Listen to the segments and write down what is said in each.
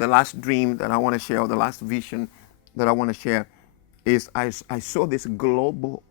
the last dream that I want to share, or the last vision that I want to share, is I saw this global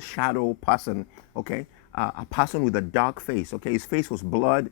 shadow person. Okay, a person with a dark face. Okay, his face was blood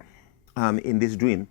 in this dream,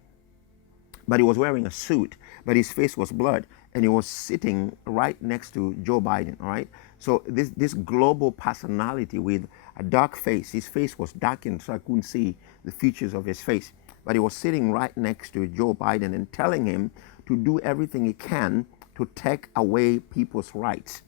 but he was wearing a suit, but his face was blood, and he was sitting right next to Joe Biden. All right, so this global personality with a dark face, his face was darkened, so I couldn't see the features of his face, but he was sitting right next to Joe Biden and telling him to do everything he can to take away people's rights.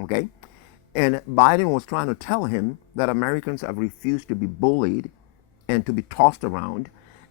Okay, and Biden was trying to tell him that Americans have refused to be bullied and to be tossed around.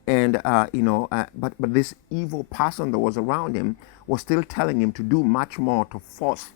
And, but this evil person that was around him was still telling him to do much more to force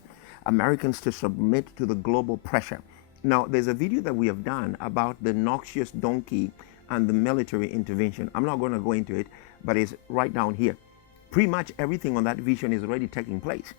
Americans to submit to the global pressure. Now, there's a video that we have done about the Noxious donkey and the military intervention. I'm not going to go into it, but it's right down here. Pretty much everything on that vision is already taking place.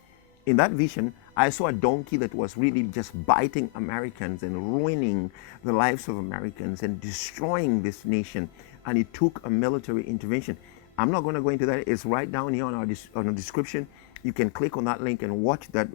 In that vision, I saw a donkey that was really just biting Americans and ruining the lives of Americans and destroying this nation. And it took a military intervention. I'm not going to go into that. It's right down here on the description. You can click on that link and watch that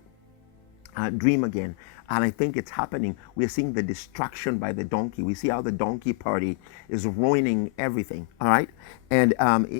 dream again. And I think it's happening. We're seeing the destruction by the donkey. We see how the donkey party is ruining everything. All right. And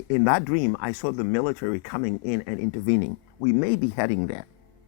in that dream, I saw the military coming in and intervening. We may be heading there.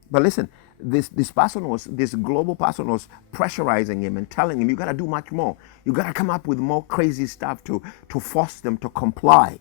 But listen, this global person was pressurizing him and telling him, you got to do much more. You got to come up with more crazy stuff to force them to comply.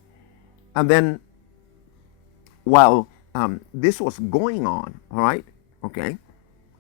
And then while this was going on, all right, okay,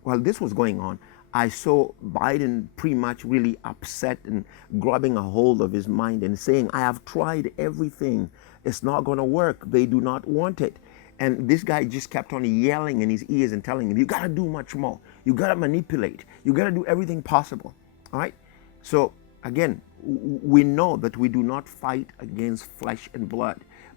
while this was going on, I saw Biden pretty much really upset and grabbing a hold of his mind and saying, I have tried everything. It's not going to work. They do not want it. And this guy just kept on yelling in his ears and telling him, you got to do much more. You got to manipulate. You got to do everything possible. All right. So again, we know that we do not fight against flesh and blood,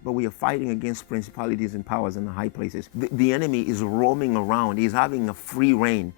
but we are fighting against principalities and powers in the high places. The enemy is roaming around. He's having a free reign.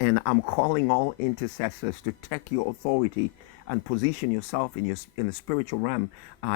And I'm calling all intercessors to take your authority and position yourself in the spiritual realm,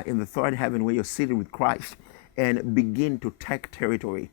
in the third heaven where you're seated with Christ, and begin to take territory.